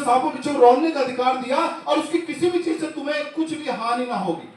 तुम्हें सांपों बिच्छू रौंदने का अधिकार दिया और उसकी किसी भी चीज से तुम्हें कुछ भी हानि ना होगी।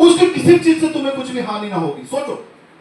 उसकी किसी चीज से तुम्हें कुछ भी हानि ना होगी। सोचो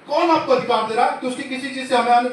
कौन आपको अधिकार दे रहा है कि उसकी किसी चीज से हमें हानि।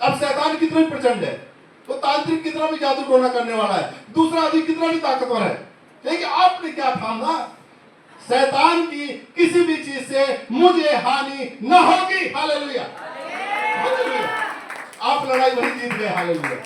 अब शैतान कितना भी प्रचंड है, तो तांत्रिक कितना भी जादू टोना करने वाला है, दूसरा आदमी कितना भी ताकतवर है, लेकिन आपने क्या ठाना? शैतान की किसी भी चीज से मुझे हानि न होगी। Hallelujah, hallelujah. आप लड़ाई वही जीत गए। हालेलुया।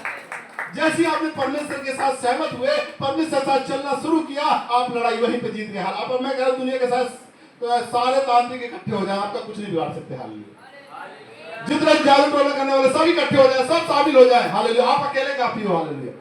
जैसे आपने परमेश्वर के साथ सहमत हुए, परमेश्वर के साथ चलना शुरू किया, आप लड़ाई वहीं पे जीत गए। अब मैं कह रहा हूं दुनिया के साथ सारे तांत्रिक इकट्ठे हो जाए, आपका कुछ नहीं बिगाड़ सकते। हालेलुया। जितने जादू टोना करने वाले सब इकट्ठे हो जाए, सब शामिल हो जाए। हालेलुया। आप अकेले काफी हो। हालेलुया।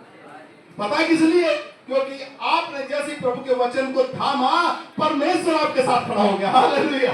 पता है किस लिए? क्योंकि आपने जैसे प्रभु के वचन को थामा, परमेश्वर आपके साथ खड़ा हो गया। Hallelujah,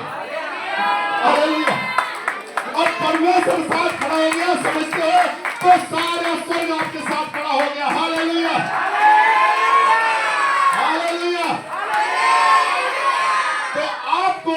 hallelujah. और परमेश्वर साथ खड़ा हो गया, समझते हो, तो सारा स्वर्ग आपके साथ खड़ा हो गया। Hallelujah, hallelujah. तो आपको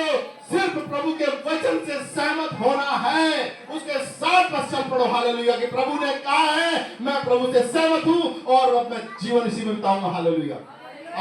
सिर्फ प्रभु के वचन से सहमत होना है, उसके साथ बस चल पड़ो। हालेलुया। कि प्रभु ने कहा है, मैं प्रभु से सहमत हूं और अब मैं जीवन इसी में बिताऊंगा। हालेलुया।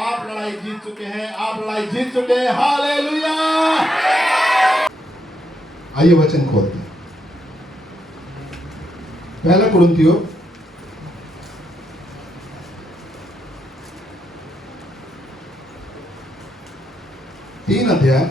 आप लड़ाई जीत चुके हैं, आप लड़ाई जीत चुके हैं। हालेलुया। आइए वचन खोलते हैं। पहला कुरिन्थियों 3 अध्याय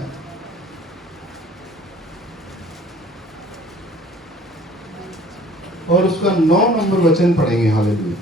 और उसका 9 नंबर वचन पढ़ेंगे। हालेलुया।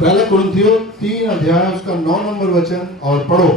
पहला कुरिन्थियों 3 अध्याय उसका 9 नंबर वचन और पढ़ो।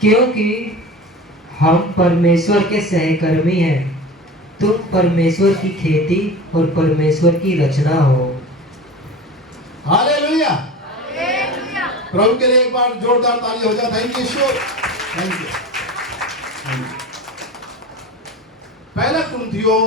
क्योंकि हम परमेश्वर के सहकर्मी हैं, तुम परमेश्वर की खेती और परमेश्वर की रचना हो। हालेलुया। प्रभु के लिए एक बार जोरदार ताली हो जाए। Thank you Ishwar, thank you. पहला कुरिन्थियों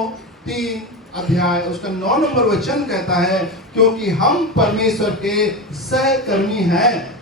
3 अध्याय उसका 9 नंबर वचन कहता है, क्योंकि हम परमेश्वर के सहकर्मी हैं,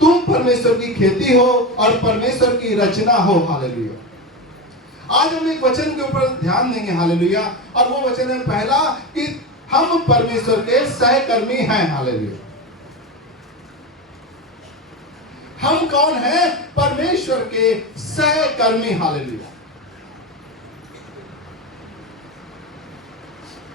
तुम परमेश्वर की खेती हो और परमेश्वर की रचना हो। हालेलुया। आज हम एक वचन के ऊपर ध्यान देंगे। हालेलुया। और वो वचन है पहला कि हम परमेश्वर के सहकर्मी हैं। हालेलुया। हम कौन हैं? परमेश्वर के सहकर्मी। हालेलुया।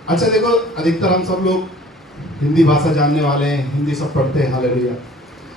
अच्छा देखो, अधिकतर हम सब लोग हिंदी भाषा जानने वाले हैं, हिंदी सब पढ़ते हैं। हालेलुया।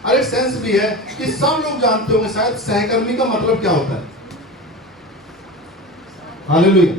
और एक सेंस भी है कि सब लोग जानते होंगे शायद सहकर्मी का मतलब क्या होता है। हालेलुया।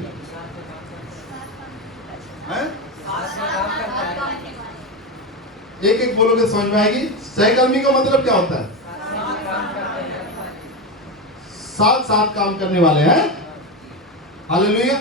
एक एक बोलोगे समझ में आएगी। सहकर्मी का मतलब क्या होता है? साथ साथ काम करने वाले हैं। हालेलुया।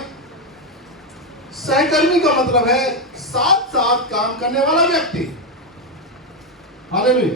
सहकर्मी का मतलब है साथ साथ काम करने वाला व्यक्ति। Hallelujah,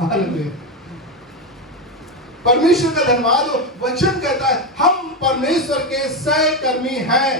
hallelujah. परमेश्वर का धन्यवाद। वचन कहता है हम परमेश्वर के सहकर्मी हैं।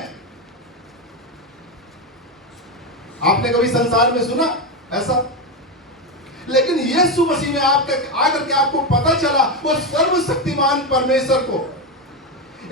आपने कभी संसार में सुना ऐसा? लेकिन यीशु मसीह में आकर के आपको पता चला वो सर्वशक्तिमान परमेश्वर को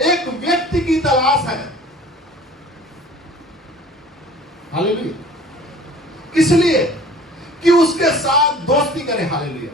एक व्यक्ति की तलाश है। हालेलुया। किस लिए? कि उसके साथ दोस्ती करे। हालेलुया।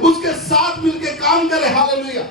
उसके साथ मिलकर काम करे। Hallelujah,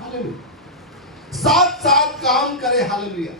hallelujah. साथ साथ काम करे। हालेलुया।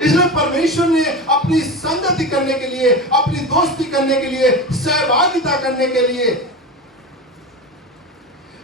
इसलिए परमेश्वर ने अपनी संगति करने के लिए, अपनी दोस्ती करने के लिए, सहभागिता करने के लिए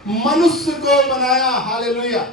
मनुष्य को बनाया। Hallelujah,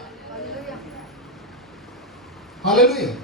hallelujah.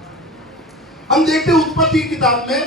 हम देखते हैं उत्पत्ति की किताब में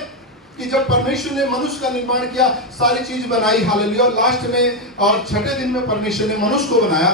कि जब परमेश्वर ने मनुष्य का निर्माण किया, सारी चीज बनाई। हालेलुया। और लास्ट में और छठे दिन में परमेश्वर ने मनुष्य को बनाया,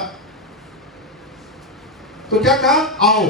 तो क्या कहा? आओ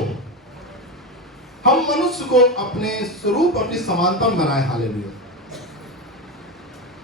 हम मनुष्य को अपने स्वरूप, अपनी समानता में बनाए। हालेलुया।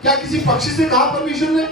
क्या किसी पक्षी से कहा परमेश्वर ने?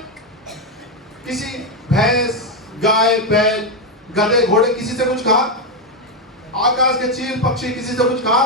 किसी भैंस, गाय, बैल, गधे, घोड़े, किसी से कुछ कहा? आकाश के चील पक्षी, किसी से कुछ कहा?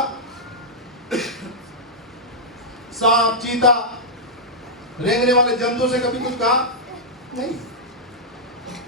सांप, चीता, रेंगने वाले जंतु से कभी कुछ कहा? नहीं।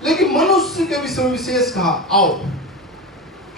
लेकिन मनुष्य के विषय में विशेष कहा, आओ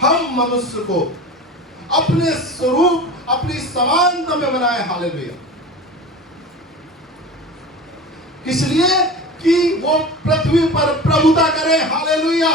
हम मनुष्य को अपने स्वरूप, अपनी समानता में बनाए। हालेलुया। इसलिए कि वो पृथ्वी पर प्रभुता करे। हालेलुया।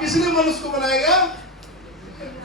किसने मनुष्य को बनाया गया?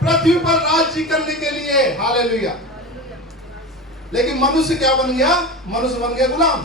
पृथ्वी पर राज्य करने के लिए। हालेलुया। लेकिन मनुष्य क्या बन गया? मनुष्य बन गया गुलाम।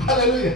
हालेलुया।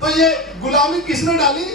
तो ये गुलामी किसने डाली?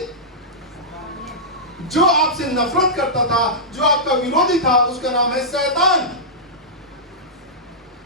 जो आपसे नफरत करता था, जो आपका विरोधी था, उसका नाम है शैतान।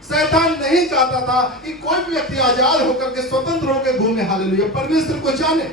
शैतान नहीं चाहता था कि कोई भी व्यक्ति आजाद होकर के स्वतंत्र होकर घूमे। हालेलुया। परमेश्वर को जाने।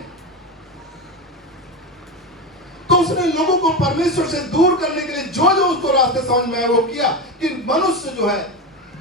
तो उसने लोगों को परमेश्वर से दूर करने के लिए जो जो उसको रास्ते समझ में आए वो किया कि मनुष्य जो है,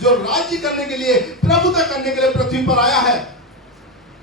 जो राज्य करने के लिए, प्रभुता करने के लिए पृथ्वी पर आया है,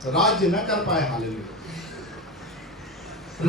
राज्य न कर पाए। हालेलुया।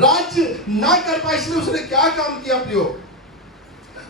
राज्य ना कर पाए, इसलिए उसने क्या काम किया प्रियो?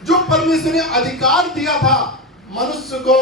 जो परमेश्वर ने अधिकार दिया था मनुष्य को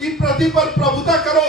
कि पृथ्वी पर प्रभुता करो,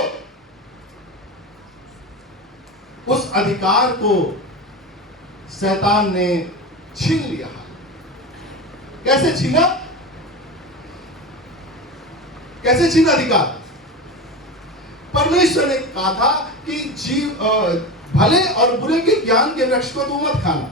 उस अधिकार को शैतान ने छीन लिया। कैसे छीना? कैसे छीना अधिकार? परमेश्वर ने कहा था कि भले और बुरे के ज्ञान के वृक्ष को तू मत खाना।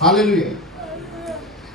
हालेलुया।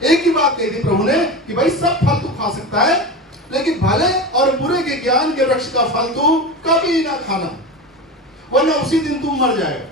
एक ही बात कही थी प्रभु ने कि भाई सब फल तू खा सकता है, लेकिन भले और बुरे के ज्ञान के वृक्ष का फल तू कभी ना खाना, वरना उसी दिन तू मर जाएगा।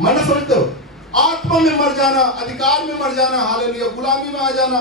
मरना समझते हो? आत्मा में मर जाना, अधिकार में मर जाना। हालेलुया। गुलामी में आ जाना।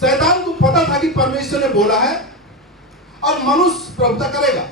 शैतान को पता था कि परमेश्वर ने बोला है और मनुष्य प्रभुता करेगा।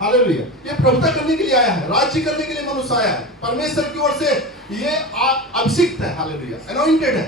हालेलुया। ये प्रभुता करने के लिए आया है, राज्य करने के लिए मनुष्य आया है। परमेश्वर की ओर से ये अभिषिक्त है। हालेलुया। अनॉइंटेड है।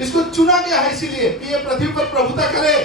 इसको चुना गया है इसीलिए कि ये पृथ्वी पर प्रभुता करे।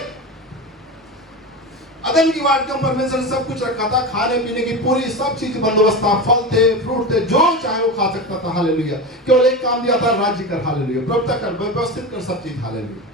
अदन की वाटिका में परमेश्वर ने सब कुछ रखा था, खाने पीने की पूरी सब चीज बंदोबस्त था, फल थे, फ्रूट थे, जो चाहे वो खा सकता था। हालेलुया। केवल एक काम दिया था, राज्य कर। हालेलुया। प्रभुता कर, व्यवस्थित कर सब चीज। हालेलुया।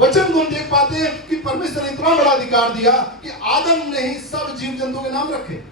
वचन को हम देख पाते हैं कि परमेश्वर ने इतना बड़ा अधिकार दिया कि आदम ने ही सब जीव जंतु के नाम रखे।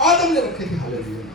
आदम ने रखे थे। हालेलुया।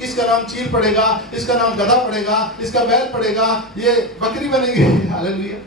इसका नाम चील पड़ेगा, इसका नाम गधा पड़ेगा, इसका बैल पड़ेगा, ये बकरी बनेगी। हालेलुया।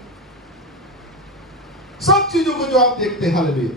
सब चीजों को जो आप देखते हैं, हालेलुया,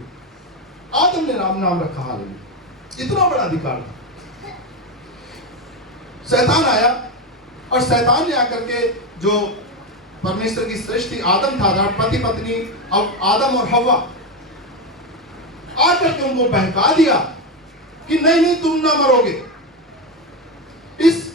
आदम ने नाम रखा। हालेलुया। इतना बड़ा अधिकार था। शैतान आया और शैतान ने आकर के जो परमेश्वर की सृष्टि आदम था, पति पत्नी, अब आदम और हव्वा, आकर के उनको बहका दिया कि नहीं नहीं तुम ना मरोगे, इस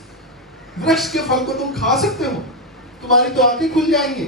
वृक्ष के फल को तुम खा सकते हो, तुम्हारी तो आंखें खुल जाएंगी।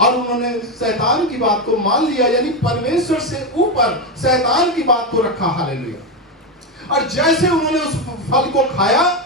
और उन्होंने शैतान की बात को मान लिया, यानी परमेश्वर से ऊपर शैतान की बात को रखा। हालेलुया। और जैसे उन्होंने उस फल को खाया,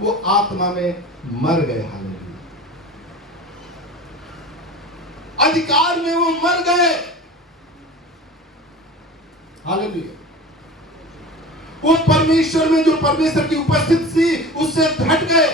वो आत्मा में मर गए। हालेलुया। अधिकार में वो मर गए। हालेलुया। वो परमेश्वर में, जो परमेश्वर की उपस्थिति थी, उससे हट गए।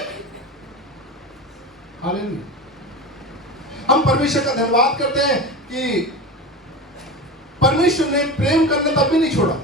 हालेलुया। हम परमेश्वर का धन्यवाद करते हैं कि परमेश्वर ने प्रेम करना तब भी नहीं छोड़ा,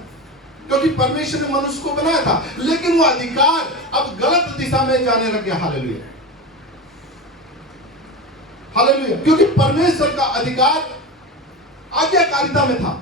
क्योंकि परमेश्वर ने मनुष्य को बनाया था, लेकिन वो अधिकार अब गलत दिशा में जाने लग गया। हालेलुया। हालेलुया। क्योंकि परमेश्वर का अधिकार आज्ञाकारिता में था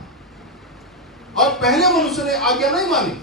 और पहले मनुष्य ने आज्ञा नहीं मानी।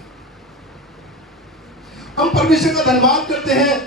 हम परमेश्वर का धन्यवाद करते हैं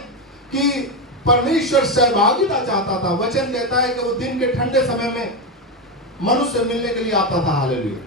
कि परमेश्वर सहभागिता चाहता था। वचन कहता है कि वो दिन के ठंडे समय में मनुष्य मिलने के लिए आता था। हालेलुया।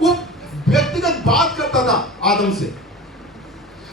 वो व्यक्तिगत बात करता था, आदम से,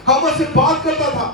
हव्वा से बात करता था।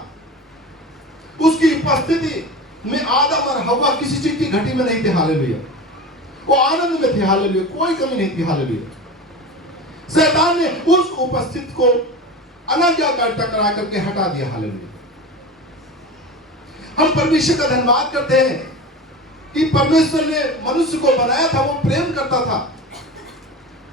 उसकी उपस्थिति में आदम और हव्वा किसी चीज की घटी में नहीं थे। हालेलुया। वो आनंद में थे। हालेलुया। कोई कमी नहीं थी। हालेलुया। शैतान ने उस उपस्थिति को अनाज्ञाकारिता करा करके हटा दिया। हालेलुया। हम परमेश्वर का धन्यवाद करते हैं कि परमेश्वर ने मनुष्य को बनाया था, वो प्रेम करता था।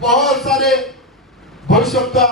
बहुत सारे भविष्यवक्ता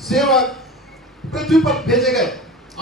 सेवक पृथ्वी पर भेजे गए,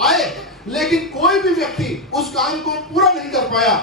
आए, लेकिन कोई भी व्यक्ति उस काम को पूरा नहीं कर पाया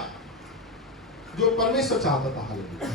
जो परमेश्वर चाहता था। Hallelujah,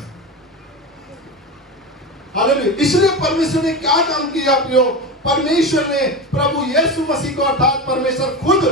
hallelujah. इसलिए परमेश्वर ने क्या काम किया प्रियो? परमेश्वर ने प्रभु यीशु मसीह को, अर्थात परमेश्वर खुद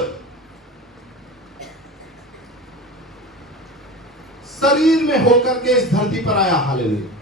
शरीर में होकर के इस धरती पर आया। हालेलुया।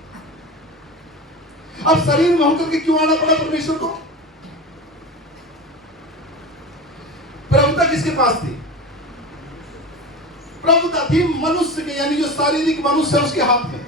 अब शरीर में होकर के क्यों आना पड़ा परमेश्वर को? प्रभुता किसके पास थी? प्रभुता थी मनुष्य के, यानी जो शारीरिक मनुष्य है उसके हाथ में।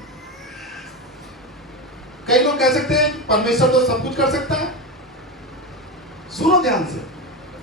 कई लोग कह सकते हैं परमेश्वर तो सब कुछ कर सकता है। सुनो ध्यान से,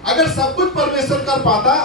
अगर सब कुछ परमेश्वर कर पाता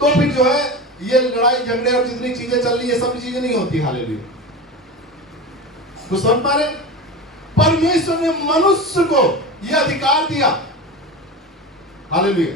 तो फिर जो है ये लड़ाई झगड़े और जितनी चीजें चल रही है सब चीजें नहीं होती। हालेलुया। कुछ समझ पा रहे? परमेश्वर ने मनुष्य को यह अधिकार दिया। हालेलुया।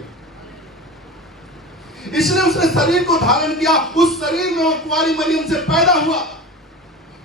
इसलिए उसने शरीर को धारण किया, उस शरीर में वो कुंवारी मरियम से पैदा हुआ।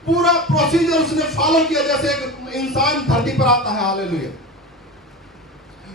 पूरा प्रोसीजर उसने फॉलो किया जैसे एक इंसान धरती पर आता है। हालेलुया।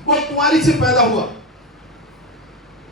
वो कुंवारी से पैदा हुआ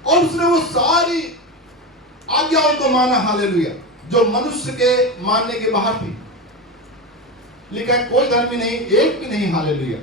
और उसने वो सारी आज्ञाओं को माना। हालेलुया। जो मनुष्य के मानने के बाहर थी। लिखा है कोई धर्मी नहीं, एक भी नहीं। हालेलुया।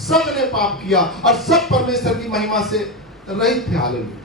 सब ने पाप किया और सब परमेश्वर की महिमा से रहित थे। हालेलुया।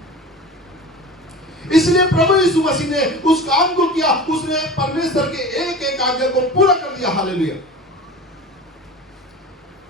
इसलिए प्रभु यीशु मसीह ने उस काम को किया, उसने परमेश्वर के एक एक आज्ञा को पूरा कर दिया। हालेलुया।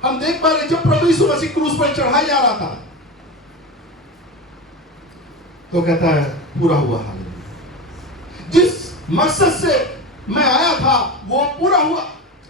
हम देख पा रहे जब प्रभु यीशु मसीह क्रूस पर चढ़ाया जा रहा था तो कहता है पूरा हुआ। हालेलुया। जिस मकसद से मैं आया था वो पूरा हुआ।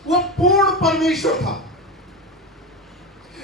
वो पूर्ण परमेश्वर था,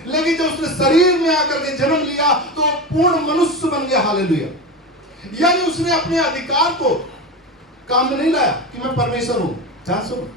लेकिन जब उसने शरीर में आकर के जन्म लिया तो पूर्ण मनुष्य बन गया। हालेलुया। यानी उसने अपने अधिकार को काम में नहीं लाया कि मैं परमेश्वर हूं। ध्यान सुनो,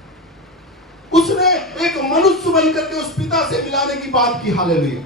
उसने एक मनुष्य बनकर के उस पिता से मिलाने की बात की। हालेलुया।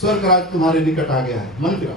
स्वर्ग राज तुम्हारे निकट आ गया है, मन फिरा।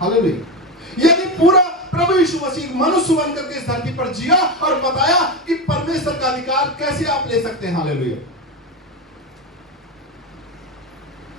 हालेलुया। यानी पूरा प्रभु यीशु मसीह मनुष्य बनकर के इस धरती पर जिया और बताया कि परमेश्वर का अधिकार कैसे आप ले सकते हैं। हालेलुया।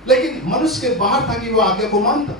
लेकिन मनुष्य के बाहर था कि वो आज्ञा को मानता।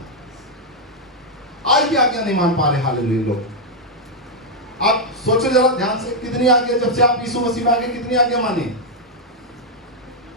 आज भी आज्ञा नहीं मान पा रहे। हालेलुया। लोग आप सोचो जरा ध्यान से, कितनी आज्ञा जब से आप यीशु मसीह में आ गए, कितनी आज्ञा मानी?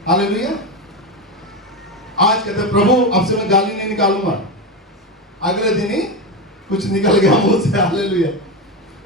हालेलुया। आज कहते प्रभु अब से मैं गाली नहीं निकालूंगा, अगले दिन ही कुछ निकल गया मुंह से। हालेलुया।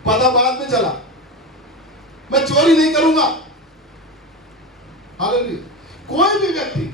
पता बाद में चला, मैं चोरी नहीं करूंगा। हालेलुया। कोई भी व्यक्ति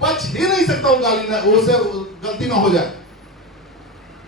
बच ही नहीं सकता वो गाली ना, उसे गलती ना हो जाए।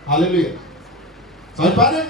हालेलुया। समझ पा रहे?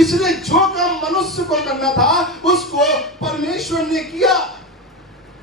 इसलिए जो काम मनुष्य को करना था उसको परमेश्वर ने किया।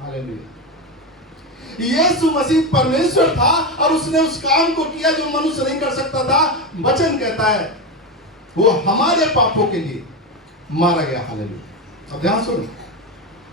हालेलुया। यीशु मसीह परमेश्वर था और उसने उस काम को किया जो मनुष्य नहीं कर सकता था। वचन कहता है वो हमारे पापों के लिए मारा गया। हालेलुया। अब ध्यान सुनो,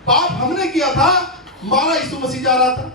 पाप हमने किया था, मारा यीशु मसीह जा रहा था।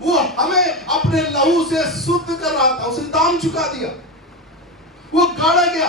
वो हमें अपने लहू से शुद्ध कर रहा था, उसने दाम चुका दिया, वो गाड़ा गया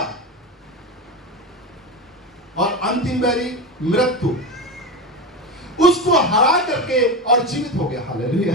और अंतिम बैरी मृत्यु उसको हरा करके और जीवित हो गया। हालेलुया।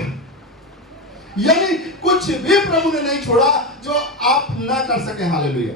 यानी कुछ भी प्रभु ने नहीं छोड़ा जो आप ना कर सके। हालेलुया।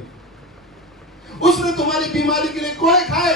उसने तुम्हारी बीमारी के लिए कोड़े खाए।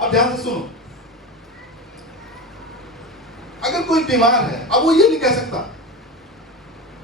अब ध्यान से सुनो, अगर कोई बीमार है, अब वो ये नहीं कह सकता,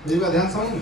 मेरी बात ध्यान समझिए,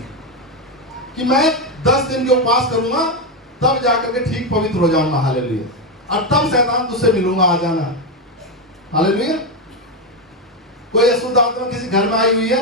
कि मैं 10 दिन के उपवास करूंगा तब जाकर के ठीक पवित्र हो जाऊंगा। हालेलुया। और तब शैतान तुझसे मिलूंगा, आ जाना। हालेलुया। कोई अशुद्ध आत्मा किसी घर में आई हुई है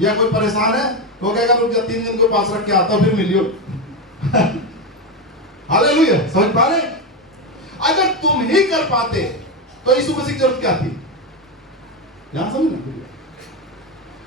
या कोई परेशान है, वो कहेगा रुक जा 3 दिन के पास रख के आता हूं फिर मिलियो। हालेलुया। समझ पा रहे? अगर तुम ही कर पाते तो यीशु मसीह की जरूरत क्या थी? ध्यान समझना।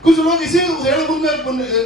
कुछ लोग इसी उधेड़ में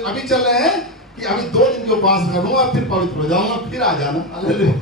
अभी चल रहे हैं कि अभी 2 दिन के उपवास करूंगा फिर पवित्र हो जाऊंगा फिर आ जाना। हालेलुया।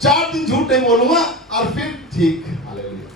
4 दिन झूठ नहीं बोलूंगा और फिर ठीक। हालेलुया।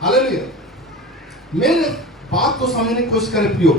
हालेलुया। मेरे बात को समझने की कोशिश करें प्रियो,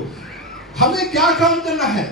हमें क्या काम करना है?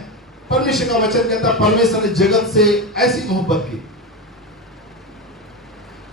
परमेश्वर का वचन कहता है परमेश्वर ने जगत से ऐसी मोहब्बत की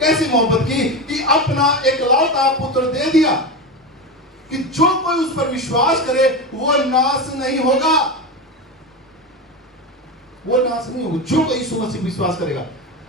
कैसी मोहब्बत की कि अपना एकलौता पुत्र दे दिया कि जो कोई उस पर विश्वास करे वो नाश नहीं होगा, वो नाश नहीं होगा। जो कोई यीशु मसीह विश्वास करेगा।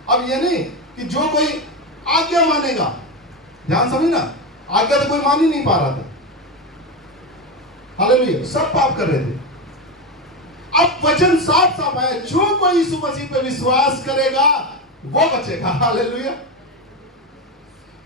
अब ये नहीं कि जो कोई आज्ञा मानेगा, ध्यान समझ ना, आज्ञा तो कोई मान ही नहीं पा रहा था, हालेलुया, सब पाप कर रहे थे। अब वचन साफ साफ है, जो कोई यीशु मसीह पे विश्वास करेगा वो बचेगा, हालेलुया।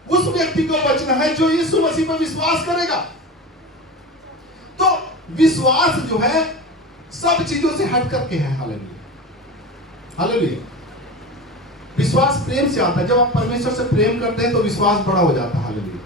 उस व्यक्ति को बचना है जो यीशु मसीह पर विश्वास करेगा। तो विश्वास जो है सब चीजों से हट करके है, हालेलुया, हालेलुया। विश्वास प्रेम से आता है। जब आप परमेश्वर से प्रेम करते हैं तो विश्वास बड़ा हो जाता है, हालेलुया।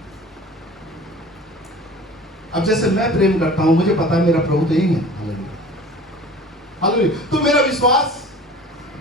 अब जैसे मैं प्रेम करता हूं, मुझे पता है मेरा प्रभु तो यही है, हालेलुया, हालेलुया, तो मेरा विश्वास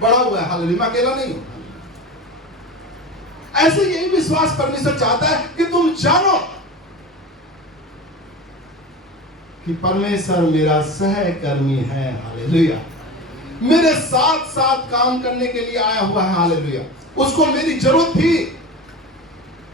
बड़ा हुआ है, हालेलुया, मैं अकेला नहीं हूं। ऐसे यही विश्वास परमेश्वर चाहता है कि तुम जानो कि परमेश्वर मेरा सहकर्मी है, हालेलुया, मेरे साथ साथ काम करने के लिए आया हुआ है, हालेलुया। उसको मेरी जरूरत थी,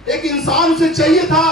एक इंसान उसे चाहिए था,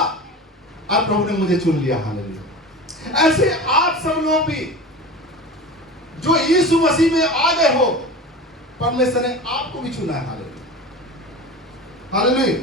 और प्रभु ने मुझे चुन लिया, हालेलुया। ऐसे आप सब लोग भी जो यीशु मसीह में आ गए हो, परमेश्वर ने आपको भी चुना है, हालेलुया, हालेलुया।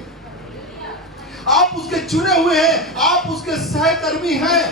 आप उसके चुने हुए हैं, आप उसके सहकर्मी हैं।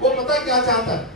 वो पता क्या चाहता है?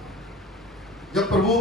जब प्रभु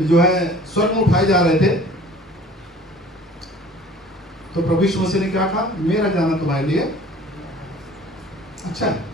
जो है स्वर्ग में उठाए जा रहे थे तो प्रभु यीशु मसीह ने क्या कहा? मेरा जाना तुम्हारे लिए अच्छा है,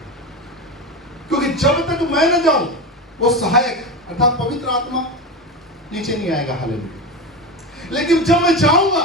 क्योंकि जब तक मैं न जाऊं वो सहायक अर्थात पवित्र आत्मा नीचे नहीं आएगा, हालेलुया। लेकिन जब मैं जाऊंगा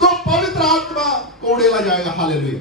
तो पवित्र आत्मा को उड़ेला जाएगा, हालेलुया।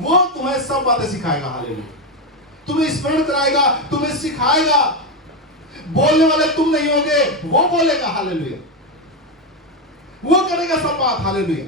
वो तुम्हें सब बातें सिखाएगा, हालेलुया, तुम्हें स्मरण कराएगा, तुम्हें सिखाएगा। बोलने वाले तुम नहीं होगे, वो बोलेगा, हालेलुया, वो करेगा सब बात, हालेलुया।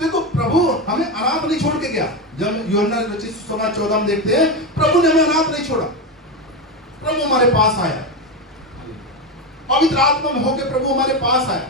देखो प्रभु हमें अनाथ नहीं छोड़ के गया। जब यूहन्ना रचित सुसमाचार 14 में देखते हैं, प्रभु ने हमें अनाथ नहीं छोड़ा, प्रभु हमारे पास आया, पवित्र आत्मा में होकर प्रभु हमारे पास आया,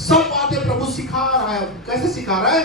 सब बातें प्रभु सिखा रहा है। कैसे सिखा रहा है?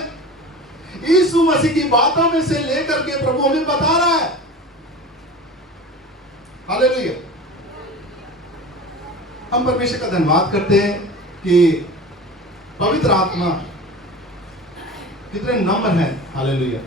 यीशु मसीह की बातों में से लेकर के प्रभु हमें बता रहा है, हालेलुया। हम परमेश्वर का धन्यवाद करते हैं कि पवित्र आत्मा कितने नम्र हैं, हालेलुया,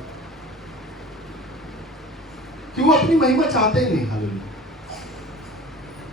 कि वो अपनी महिमा चाहते ही नहीं, हालेलुया।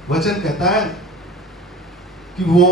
वचन कहता है कि वो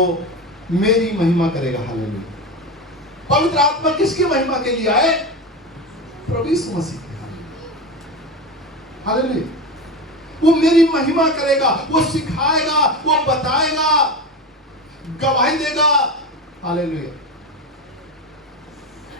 मेरी महिमा करेगा, हालेलुया। पवित्र आत्मा किसकी महिमा के लिए आए? प्रभु यीशु मसीह के, हालेलुया। वो मेरी महिमा करेगा, वो सिखाएगा, वो बताएगा, गवाही देगा, हालेलुया।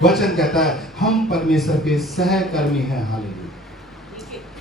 वचन कहता है हम परमेश्वर के सहकर्मी हैं, हालेलुया।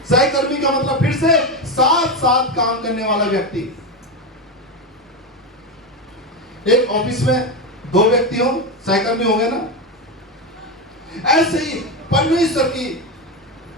सहकर्मी का मतलब फिर से साथ साथ काम करने वाला व्यक्ति। एक ऑफिस में 2 व्यक्ति हो, सहकर्मी हो गए ना। ऐसे ही परमेश्वर की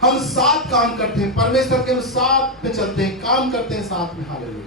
हम साथ काम करते हैं, परमेश्वर के हम साथ में चलते हैं, काम करते हैं साथ में, हालेलुया,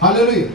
हालेलुया,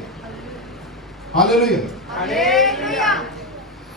हालेलुया, हालेलुया।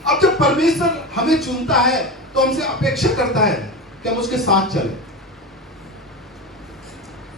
अब जब परमेश्वर हमें चुनता है तो हमसे अपेक्षा करता है कि हम उसके साथ चलें।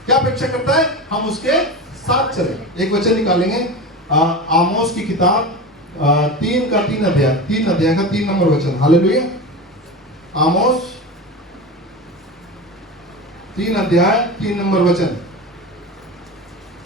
क्या अपेक्षा करता है? हम उसके साथ चलें। एक वचन निकालेंगे, आमोस की किताब 3 अध्याय का 3 नंबर वचन, हालेलुया। आमोस 3 अध्याय 3 नंबर वचन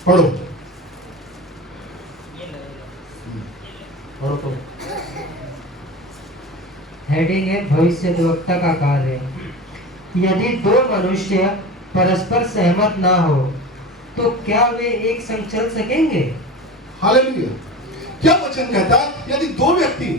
पढ़ो, पढ़ो तो। हेडिंग है भविष्यद्वक्ता का कार्य। यदि 2 मनुष्य परस्पर सहमत ना हो तो क्या वे एक संग चल सकेंगे? हालेलुया। क्या वचन कहता है? यदि 2 व्यक्ति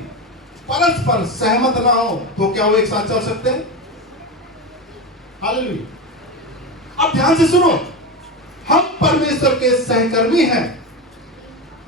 परस्पर सहमत ना हो तो क्या वो एक साथ चल सकते हैं? हालेलुया। अब ध्यान से सुनो, हम परमेश्वर के सहकर्मी हैं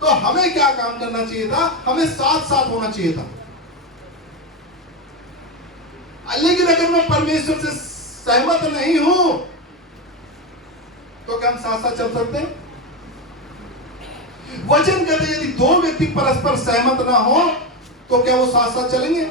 तो हमें क्या काम करना चाहिए था? हमें साथ साथ होना चाहिए था। लेकिन अगर मैं परमेश्वर से सहमत नहीं हूं तो क्या हम साथ साथ चल सकते हैं? वचन कहते हैं यदि दो व्यक्ति परस्पर सहमत ना हो तो क्या वो साथ साथ चलेंगे?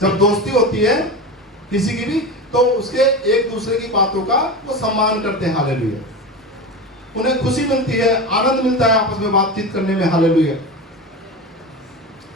जब दोस्ती होती है किसी की भी तो उसके एक दूसरे की बातों का वो सम्मान करते हैं, हालेलुया। उन्हें खुशी मिलती है, आनंद मिलता है आपस में बातचीत करने में, हालेलुया।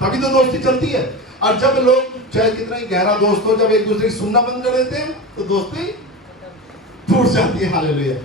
तभी तो दोस्ती चलती है। और जब लोग चाहे कितना ही गहरा दोस्त हो, जब एक दूसरे की सुनना बंद कर देते हैं तो दोस्ती टूट जाती है, हालेलुया।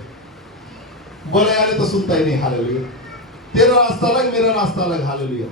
बोले यार तो सुनता ही नहीं, हालेलुया। तेरा रास्ता अलग, मेरा रास्ता अलग, हालेलुया।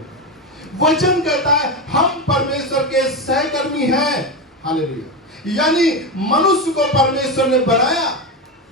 वचन कहता है हम परमेश्वर के सहकर्मी हैं, हालेलुया। यानी मनुष्य को परमेश्वर ने बनाया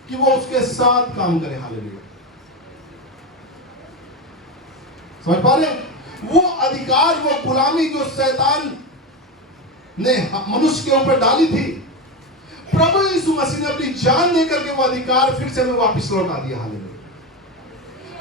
कि वो उसके साथ काम करे, हालेलुया। समझ पा रहे? वो अधिकार, वो गुलामी जो शैतान ने मनुष्य के ऊपर डाली थी, प्रभु यीशु मसीह ने अपनी जान देकर के वो अधिकार फिर से हमें वापस लौटा दिया, हालेलुया।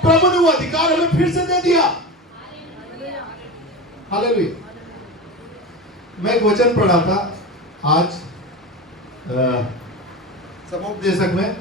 प्रभु ने वो अधिकार हमें फिर से दे दिया, हालेलुया। मैं एक वचन पढ़ा था आज समुपदेशक में।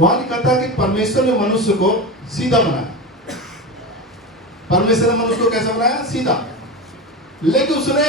वहां लिखा था कि परमेश्वर ने मनुष्य को सीधा बनाया। परमेश्वर ने मनुष्य को कैसे बनाया? सीधा। लेकिन उसने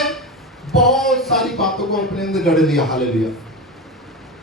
बहुत सारी बातों को अपने अंदर गढ़ लिया, हालेलुया।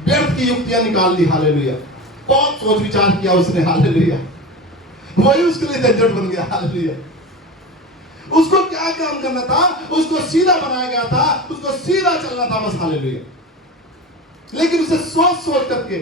व्यर्थ की युक्तियां निकाल दी, हालेलुया। बहुत सोच विचार किया उसने, हालेलुया। वही उसके लिए झंझट बन गया, हालेलुया। उसको क्या काम करना था? उसको सीधा बनाया गया था, उसको सीधा चलना था बस, हालेलुया। लेकिन उसे सोच सोच करके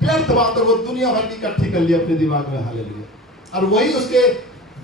व्यर्थ बातों को दुनिया भर की इकट्ठी कर लिया अपने दिमाग में, हालेलुया। और वही उसके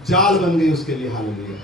जाल बन गई उसके लिए, हालेलुया।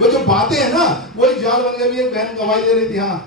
वो जो बातें हैं ना, वही जाल बन गई। एक बहन गवाही दे रही थी, हाँ,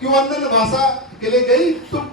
कि वो अन्य भाषा के लिए गई तो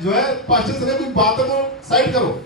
जो है पास्टर से कोई बातों को साइड करो,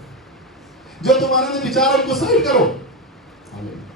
जो तुम्हारे ने विचार है उनको साइड करो, हालेलुया।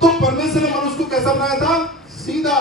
तो परमेश्वर ने मनुष्य को कैसा बनाया था? सीधा।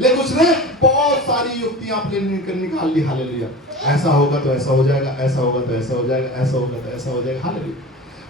लेकिन उसने बहुत सारी युक्तियां अपने निकाल ली, हालेलुया। ऐसा होगा तो ऐसा हो जाएगा, ऐसा होगा तो ऐसा हो जाएगा, ऐसा होगा तो ऐसा हो जाएगा, हालेलुया।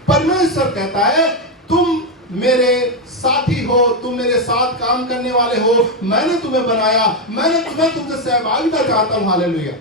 परमेश्वर कहता है तुम मेरे साथी हो, तुम मेरे साथ काम करने वाले हो, मैंने तुम्हें बनाया, मैंने तुम्हें तुमसे सहभागिता चाहता हूं, हालेलुया।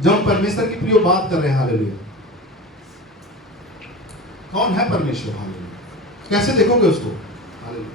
जब हम परमेश्वर की प्रिय बात कर रहे हैं, हालेलुया। कौन है परमेश्वर, हालेलुया? कैसे देखोगे उसको, हालेलुया?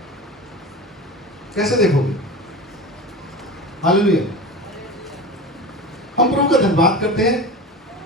कैसे देखोगे, हालेलुया? हम प्रभु का धन्यवाद करते हैं।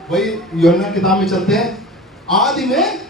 वही यूहन्ना किताब में चलते हैं। आदि में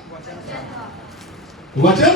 वचन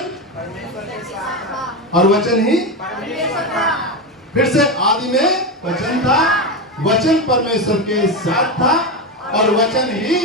और वचन ही फिर से आदि में वचन था, वचन परमेश्वर के साथ था और वचन ही।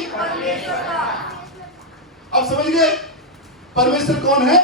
अब समझ गए परमेश्वर कौन है?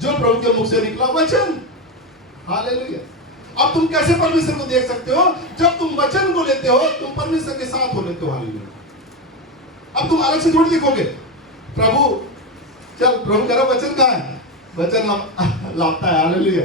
जो प्रभु के मुख से निकला वचन, हालेलुया। अब तुम कैसे परमेश्वर को देख सकते हो? जब तुम वचन को लेते हो, तुम परमेश्वर के साथ हो लेते हो, हालेलुया। अब तुम अलग से थोड़ी दिखोगे। प्रभु चल, प्रभु कह रहा वचन कहाँ है? वचन लाता है, हालेलुया,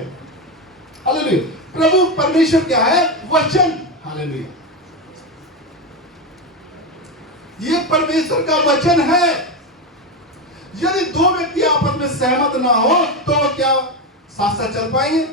हालेलुया। प्रभु परमेश्वर क्या है? वचन, हालेलुया। ये परमेश्वर का वचन है। यदि दो व्यक्ति आपस में सहमत ना हो तो वो क्या साथ साथ चल पाएंगे?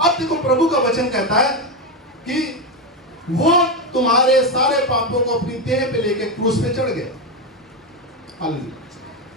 अब देखो प्रभु का वचन कहता है कि वो तुम्हारे सारे पापों को अपनी देह पे लेके क्रूस पे चढ़ गया, हालेलुया।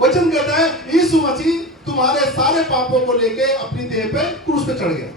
वचन कहता है यीशु मसीह तुम्हारे सारे पापों को लेके अपनी देह पे क्रूस पे चढ़ गया।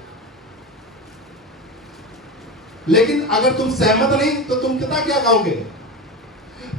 लेकिन अगर तुम सहमत नहीं तो तुम कितना क्या कहोगे?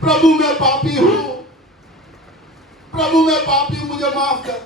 प्रभु मैं पापी हूं, प्रभु मैं पापी हूं, मुझे माफ कर।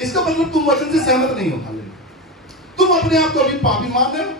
इसका मतलब तुम वचन से सहमत नहीं हो, हालेलुया। तुम अपने आप को अभी पापी मान रहे हो,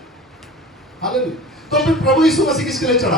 हालेलुया। तो फिर प्रभु यीशु मसीह किसके लिए चढ़ा?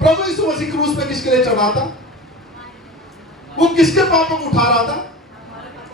प्रभु यीशु मसीह क्रूस पे किसके लिए चढ़ा था? वो किसके पापों को उठा रहा था?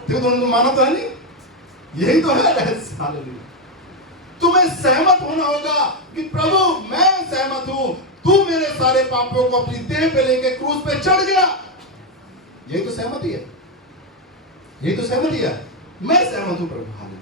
देखो तुमने माना तो है नहीं? यही तो है, हालेलुया। तुम्हें सहमत होना होगा कि प्रभु मैं सहमत हूं, तू मेरे सारे पापों को अपनी देह पे लेके क्रूस पे चढ़ गया। यही तो सहमति है, यही तो सहमति है। मैं सहमत हूं प्रभु, हालेलुया।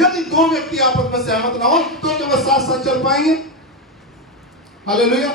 यदि दो व्यक्ति आपस में सहमत ना हो तो क्या वो साथ साथ चल पाएंगे? हालेलुया।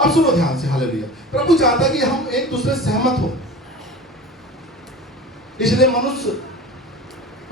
अब सुनो ध्यान से, हालेलुया। प्रभु चाहता है कि हम एक दूसरे से सहमत हो। इसलिए मनुष्य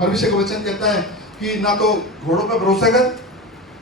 परमेश्वर का वचन कहता है कि ना तो घोड़ों पर भरोसा कर,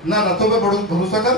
ना रथों पर भरोसा कर,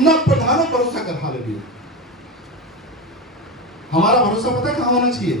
ना प्रधानों पर भरोसा कर। हालेलुया। हमारा भरोसा पता है कहां होना चाहिए?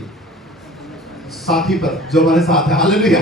साथी पर, जो हमारे साथ है। हालेलुया।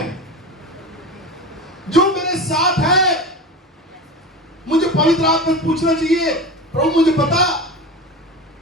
जो मेरे साथ है, मुझे पवित्र आत्मा से पूछना चाहिए, प्रभु मुझे बता,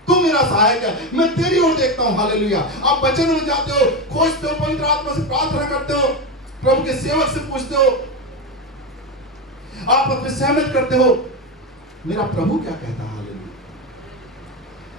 तू मेरा सहायक है, मैं तेरी ओर देखता हूं। हालेलुया। आप वचन में जाते हो, खोजते हो, पवित्र आत्मा से प्रार्थना करते हो, प्रभु के सेवक से पूछते हो, आप अपने सहमत करते हो, मेरा प्रभु क्या कहता है। हालेलुया।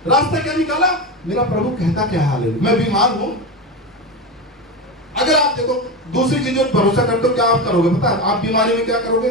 रास्ता क्या निकाला? मेरा प्रभु कहता क्या है। हालेलुया। मैं बीमार हूं, अगर आप देखो दूसरी चीजों पर भरोसा करते हो, क्या आप करोगे पता है? आप बीमारी में क्या करोगे?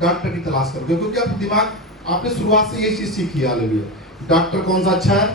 डॉक्टर की तलाश करोगे, क्योंकि आप दिमाग, आपने शुरुआत से ये चीज सीखी है। हालेलुया। डॉक्टर कौन सा अच्छा है,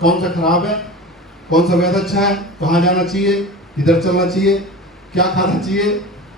कौन सा खराब है, कौन सा वैद अच्छा है, कहां जाना चाहिए, किधर चलना चाहिए, क्या खाना चाहिए,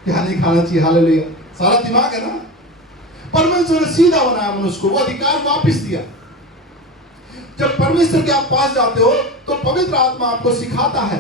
क्या नहीं खाना चाहिए। हालेलुया। सारा दिमाग है ना। परमेश्वर ने सीधा बनाया मनुष्य को, वो अधिकार वापिस दिया। जब परमेश्वर के आप पास जाते हो तो पवित्र आत्मा आपको सिखाता है,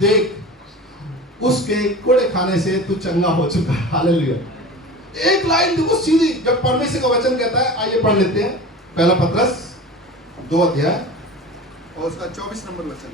देख उसके कोड़े खाने से तू चंगा हो चुका है। हालेलुया। एक लाइन देखो सीधी, जब परमेश्वर का वचन कहता है, आइए पढ़ लेते हैं, पहला पत्रस 2 अध्याय और उसका 24 नंबर वचन।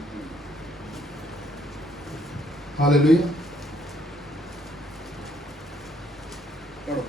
हालेलुया। पढ़ो।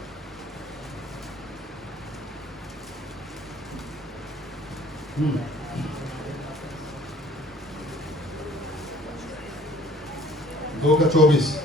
दो का 24।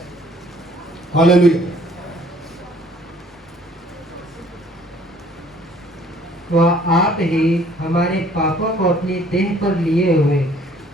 हालेलुया। वह आप ही हमारे पापों को अपनी देह पर लिए हुए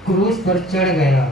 क्रूस पर चढ़ गया,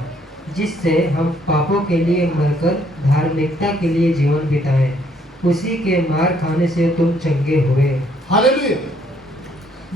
जिससे हम पापों के लिए मरकर धार्मिकता के लिए जीवन बिताएं। उसी के मार खाने से तुम चंगे हुए। हालेलुया।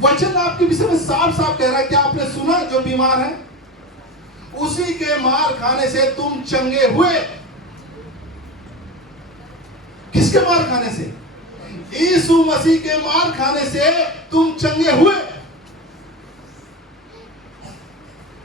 वचन आपके विषय में साफ साफ कह रहा है, क्या आपने सुना? जो बीमार है, उसी के मार खाने से तुम चंगे हुए। किसके मार खाने से? यीशु मसीह के मार खाने से तुम चंगे हुए।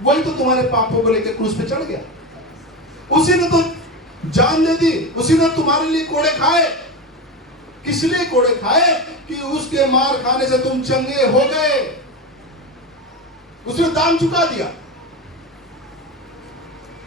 वही तो तुम्हारे पापों को लेकर क्रूस पे चढ़ गया। उसी ने तो जान दे दी, उसी ने तुम्हारे लिए कोड़े खाए। किस लिए कोड़े खाए? कि उसके मार खाने से तुम चंगे हो गए। उसने दाम चुका दिया।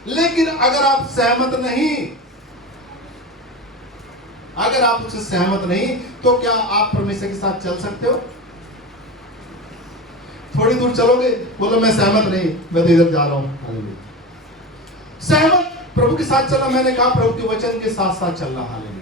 लेकिन अगर आप सहमत नहीं, अगर आप उससे सहमत नहीं, तो क्या आप परमेश्वर के साथ चल सकते हो? थोड़ी दूर चलोगे, बोलो मैं सहमत नहीं, मैं तो इधर जा रहा हूं। हालेलुया। सहमत प्रभु के साथ चलना, मैंने कहा प्रभु के वचन के साथ साथ चलना। हालेलुया।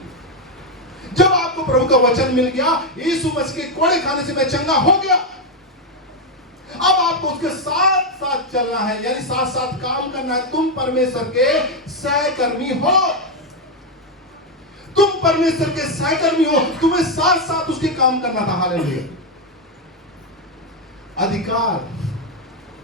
जब आपको प्रभु का वचन मिल गया, यीशु मसीह के कोड़े खाने से मैं चंगा हो गया, अब आपको उसके साथ साथ चलना है, यानी साथ साथ काम करना है। तुम परमेश्वर के सहकर्मी हो, तुम परमेश्वर के सहकर्मी हो, तुम्हें साथ साथ उसके काम करना था। हालेलुया। अधिकार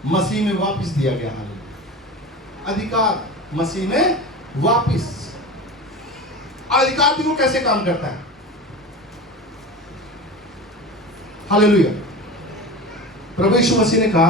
मसीह में वापस दिया गया। हालेलुया। अधिकार मसीह में वापस। अधिकार देखो कैसे काम करता है। हालेलुया। प्रभु यीशु मसीह ने कहा,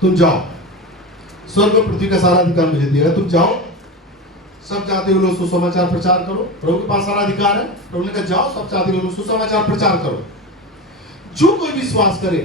तुम जाओ, स्वर्ग और पृथ्वी का सारा अधिकार मुझे दिया है, तुम जाओ, सब जाति के लोग सुसमाचार प्रचार करो। प्रभु के पास सारा अधिकार है। प्रभु ने कहा जाओ, सब जाति के लोग सुसमाचार प्रचार करो। जो कोई विश्वास करे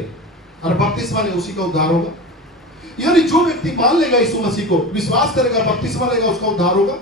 और बपतिस्मा ले, उसी का उद्धार होगा। यानी जो व्यक्ति मान लेगा यीशु मसीह को, विश्वास करेगा, बपतिस्मा लेगा, उसका उद्धार होगा।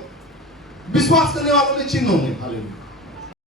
विश्वास करने वालों में चिन्ह होंगे। हालेलुया।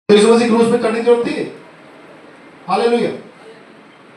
यीशु मसीह क्रूस पे करने की जरूरत थी? हालेलुया।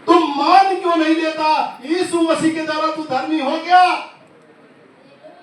तुम मान क्यों नहीं लेता? यीशु मसीह के द्वारा तू धर्मी हो गया।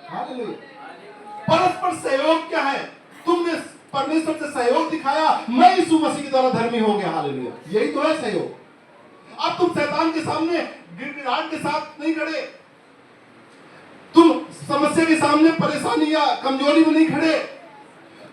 हालेलुया। परस्पर सहयोग क्या है? तुमने परमेश्वर से सहयोग दिखाया, मैं यीशु मसीह के द्वारा धर्मी हो गया। हालेलुया। यही तो है सहयोग। अब तुम शैतान के सामने गिड़गिड़ाहट के साथ नहीं खड़े, तुम समस्या के सामने परेशानी या कमजोरी में नहीं खड़े।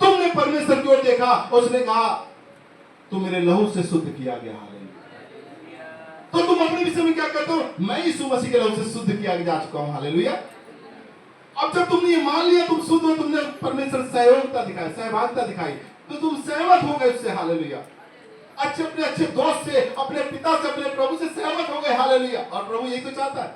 तुमने परमेश्वर की ओर देखा, उसने कहा तुम मेरे लहू से शुद्ध किया गया। हालेलुया। तो तुम अपने विषय में क्या कहते हो? मैं यीशु मसीह के लहू से शुद्ध किया जा चुका हूं। हालेलुया। अब जब तुमने ये मान लिया तुम शुद्ध हो, तुमने परमेश्वर सहयोगिता दिखाई, सहभागिता दिखाई, तो तुम सहमत हो गए उससे। हालेलुया। अपने अच्छे दोस्त से, अपने पिता से, अपने प्रभु से सहमत हो गए। हालेलुया। और प्रभु यही तो चाहता है।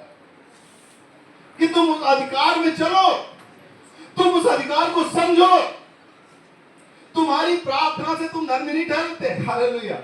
कि तुम उस अधिकार में चलो, तुम उस अधिकार को समझो। तुम्हारी प्रार्थना से तुम धर्मी नहीं ठहरते, हालेलुया।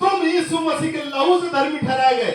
तुम यीशु मसीह के लहू से धर्मी ठहराए गए।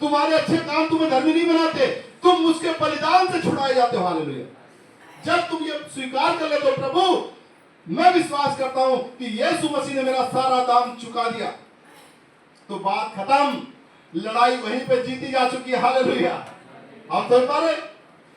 तुम्हारे अच्छे काम तुम्हें धर्मी नहीं बनाते, तुम उसके बलिदान से छुड़ाए जाते हो, हालेलुया। जब तुम ये स्वीकार कर लेते हो, प्रभु मैं विश्वास करता हूं कि यीशु मसीह ने मेरा सारा दाम चुका दिया, तो बात खत्म, लड़ाई वहीं पे जीती जा चुकी है, हालेलुया। आप समझ पा रहे?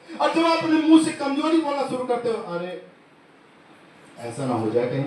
और जब आप अपने मुंह से कमजोरी बोलना शुरू करते हो, अरे ऐसा ना हो जाए,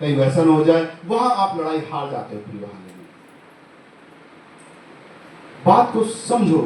कहीं वैसा ना हो जाए, वहां आप लड़ाई हार जाते हो, प्रिय हालेलुया। बात को समझो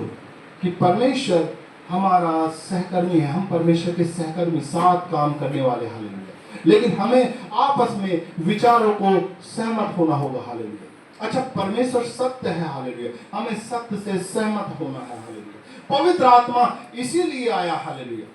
कि परमेश्वर हमारा सहकर्मी है, हम परमेश्वर के सहकर्मी, साथ काम करने वाले, हालेलुया। लेकिन हमें आपस में विचारों को सहमत होना होगा, हालेलुया। अच्छा, परमेश्वर सत्य है, हालेलुया, हमें सत्य से सहमत होना है, हालेलुया। पवित्र आत्मा इसीलिए आया, हालेलुया,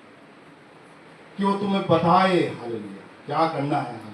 कि वो तुम्हें बताए, हालेलुया, क्या करना है, हालेलुया,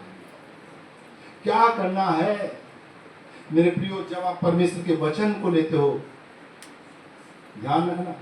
क्या करना है। मेरे प्रियो, जब आप परमेश्वर के वचन को लेते हो, ध्यान रखना,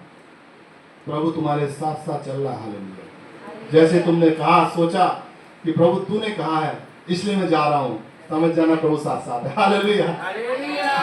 प्रभु तुम्हारे साथ साथ चल रहा है, हालेलुया। जैसे तुमने कहा, सोचा कि प्रभु तूने कहा है इसलिए मैं जा रहा हूं, समझ जाना प्रभु साथ साथ है, हालेलुया।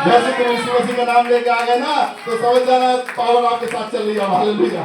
जैसे तुम यीशु मसीह का नाम लेके आ गए ना, तो समझ जाना पावर आपके साथ चल रही है, हालेलुया।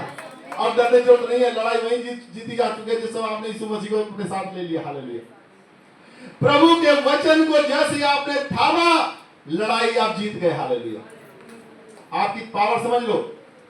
अब डरने की जरूरत नहीं है, लड़ाई वहीं जीती जा चुकी है जिस समय आपने यीशु मसीह को अपने साथ ले लिया, हालेलुया। प्रभु के वचन को जैसे आपने थामा, लड़ाई आप जीत गए, हालेलुया। आपकी पावर समझ लो,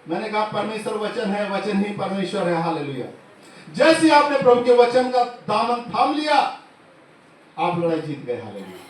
मैंने कहा परमेश्वर वचन है, वचन ही परमेश्वर है, हालेलुया। जैसे आपने प्रभु के वचन का दामन थाम लिया, आप लड़ाई जीत गए, हालेलुया।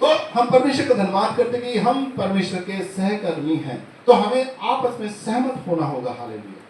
तो हम परमेश्वर का धन्यवाद करते कि हम परमेश्वर के सहकर्मी हैं, तो हमें आपस में सहमत होना होगा, हालेलुया।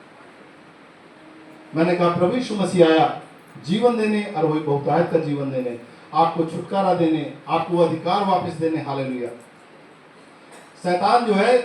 मैंने कहा प्रभु यीशु मसीह आया जीवन देने, और वही बहुतायत का जीवन देने, आपको छुटकारा देने, आपको अधिकार वापस देने, हालेलुया। शैतान जो है,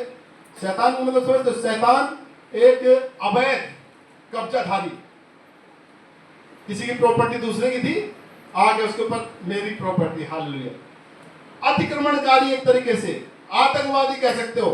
शैतान को मतलब समझते हो, शैतान एक अवैध कब्जाधारी, किसी की प्रॉपर्टी दूसरे की थी, आगे उसके ऊपर मेरी प्रॉपर्टी, हालेलुया। अतिक्रमणकारी, एक तरीके से आतंकवादी कह सकते हो,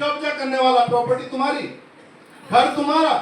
कब्जा करने वाला, प्रॉपर्टी तुम्हारी, घर तुम्हारा,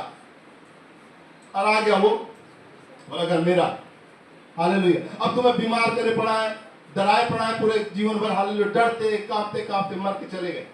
और आ गया वो बोला घर मेरा, हालेलुया। अब तुम्हें बीमार करे पड़ा है, डराए पड़ा है पूरे जीवन भर, हालेलुया, डरते कांपते कांपते मर के चले गए,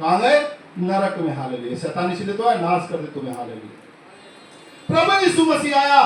कहां गए? नरक में, हालेलुया। शैतान इसलिए तो है, नाश कर दे तुम्हें, हालेलुया। प्रभु यीशु मसीह आया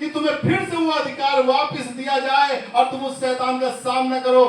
कि तुम्हें फिर से वो अधिकार वापस दिया जाए और तुम उस शैतान का सामना करो।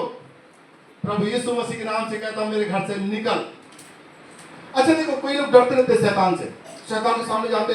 प्रभु यीशु मसीह के नाम से कहता हूं, मेरे घर से निकल। अच्छा देखो, कोई लोग डरते रहते शैतान से, शैतान के सामने जाते,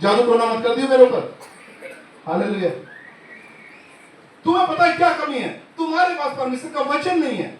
जादू टोना मत कर दियो मेरे ऊपर, हालेलुया। तुम्हें पता है क्या कमी है? तुम्हारे पास परमेश्वर का वचन नहीं है।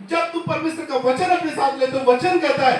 जब तुम परमेश्वर का वचन अपने साथ लेते हो, वचन कहता है,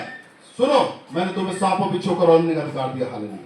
सुनो मैंने तुम्हें सांपों बिच्छू को रौंदने का अधिकार दिया, हालेलुया,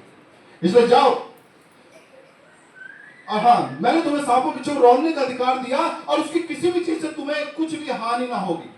इसलिए जाओ। हाँ, मैंने तुम्हें सांपों बिच्छू को रौंदने का अधिकार दिया, और उसकी किसी भी चीज से तुम्हें कुछ भी हानि ना होगी,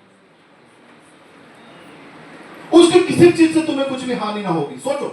उसकी किसी चीज से तुम्हें कुछ भी हानि ना होगी। सोचो,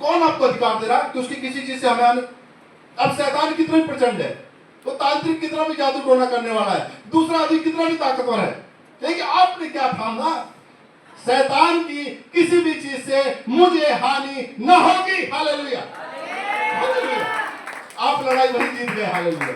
कौन आपको अधिकार दे रहा है कि उसकी किसी चीज से हमें हानि? अब शैतान कितना भी प्रचंड है, तो तांत्रिक कितना भी जादू टोना करने वाला है, दूसरा आदमी कितना भी ताकतवर है, लेकिन आपने क्या थामना? शैतान की किसी भी चीज से मुझे हानि न होगी, हालेलुया, हालेलुया। आप लड़ाई वहीं जीत गए, हालेलुया।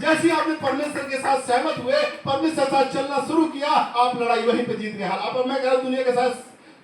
जैसे आपने परमेश्वर के साथ सहमत हुए, परमेश्वर के साथ चलना शुरू किया, आप लड़ाई वहीं पे जीत गए। अब मैं कह रहा हूं, दुनिया के साथ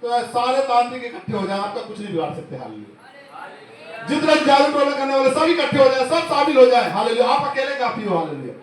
सारे तांत्रिक इकट्ठे हो जाए, आपका कुछ नहीं बिगाड़ सकते, हालेलुया। जितने जादू टोना करने वाले सब इकट्ठे हो जाए, सब शामिल हो जाए, हालेलुया, आप अकेले काफी हो, हालेलुया।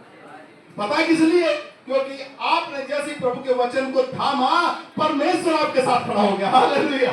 पता है किस लिए? क्योंकि आपने जैसे प्रभु के वचन को थामा, परमेश्वर आपके साथ खड़ा हो गया, हालेलुया,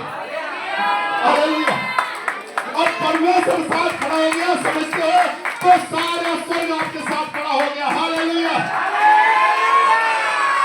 हालेलुया। और परमेश्वर साथ खड़ा हो गया, समझते हो, तो सारा स्वर्ग आपके साथ खड़ा हो गया, हालेलुया,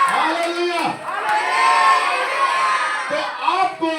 हालेलुया। तो आपको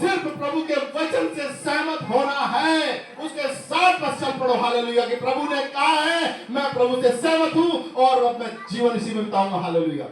सिर्फ प्रभु के वचन से सहमत होना है, उसके साथ बस चल पड़ो, हालेलुया, कि प्रभु ने कहा है, मैं प्रभु से सहमत हूं और अब मैं जीवन इसी में बिताऊंगा, हालेलुया।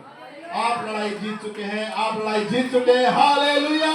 आप लड़ाई जीत चुके हैं, आप लड़ाई जीत चुके हैं, हालेलुया,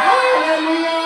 हालेलुया।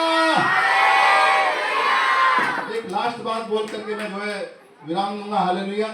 एक लास्ट बात बोल करके मैं जो है विराम दूंगा, हालेलुया,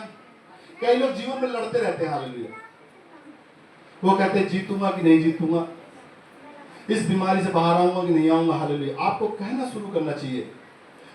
कई लोग जीवन में लड़ते रहते हैं, हालेलुया। वो कहते हैं जीतूंगा कि नहीं जीतूंगा, इस बीमारी से बाहर आऊंगा कि नहीं आऊंगा, हालेलुया। आपको कहना शुरू करना चाहिए,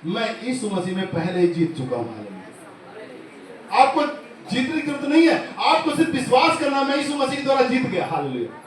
मैं यीशु मसीह में पहले ही जीत चुका हूं, हालेलुया। आपको जीतने की जरूरत नहीं है, आपको सिर्फ विश्वास करना, मैं यीशु मसीह के द्वारा जीत गया, हालेलुया।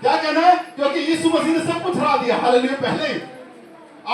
क्या कहना है? क्योंकि यीशु मसीह ने सब कुछ हरा दिया, हालेलुया, पहले ही।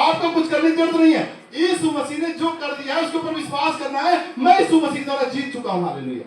आपको कुछ करने की जरूरत नहीं है, यीशु मसीह ने जो कर दिया है उसके ऊपर विश्वास करना है। मैं यीशु मसीह के द्वारा जीत चुका हूं, हालेलुया।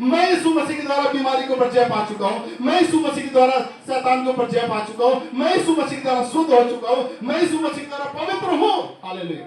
मैं यीशु मसीह के द्वारा बीमारी के ऊपर जय पा चुका हूं, मैं यीशु मसीह के द्वारा शैतान के ऊपर जय पा चुका हूं, मैं यीशु मसीह के द्वारा शुद्ध हो चुका हूं, मैं यीशु मसीह के द्वारा पवित्र हूं, हालेलुया।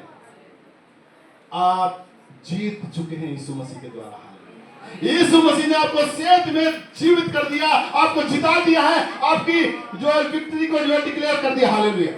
आप जीत चुके हैं यीशु मसीह के द्वारा, हालेलुया। यीशु मसीह ने आपको सेहत में जीवित कर दिया, आपको जिता दिया है, आपकी जो है विक्ट्री को जो है डिक्लेयर कर दिया, हालेलुया।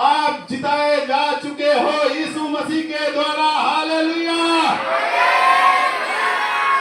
आप जिताए जा चुके हो यीशु मसीह के द्वारा, hallelujah.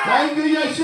Thank you Yeshu,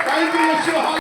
thank you Yeshu.